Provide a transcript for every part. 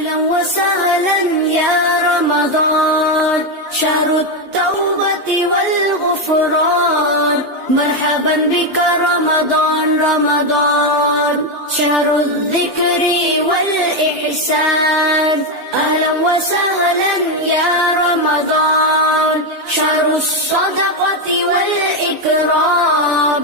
أهلا وسهلا يا رمضان، شهر التوبة والغفران. مرحبا بك رمضان رمضان، شهر الذكر والإحسان. أهلا وسهلا يا رمضان، شهر الصدقة والإكرام.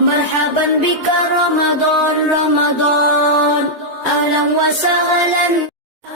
مرحبا بك رمضان رمضان، أهلا وسهلا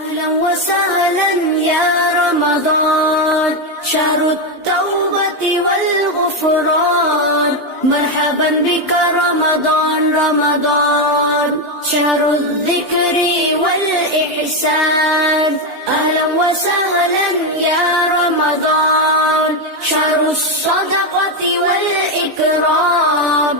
أهلا وسهلا يا رمضان، شهر التوبة والغفران. مرحبا بك رمضان رمضان، شهر الذكر والإحسان. أهلا وسهلا يا رمضان، شهر الصدقة والإكرام.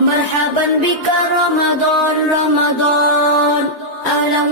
مرحبا بك رمضان رمضان، أهلا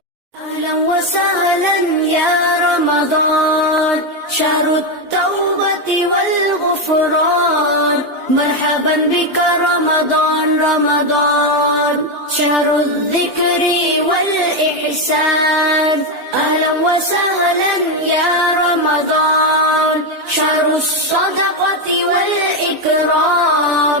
وسهلا يا رمضان، شهر التوبة والغفران. مرحبا بك رمضان رمضان، شهر الذكر والإحسان. أهلا وسهلا يا رمضان، شهر الصدقة والإكرام.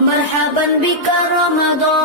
مرحبا بك رمضان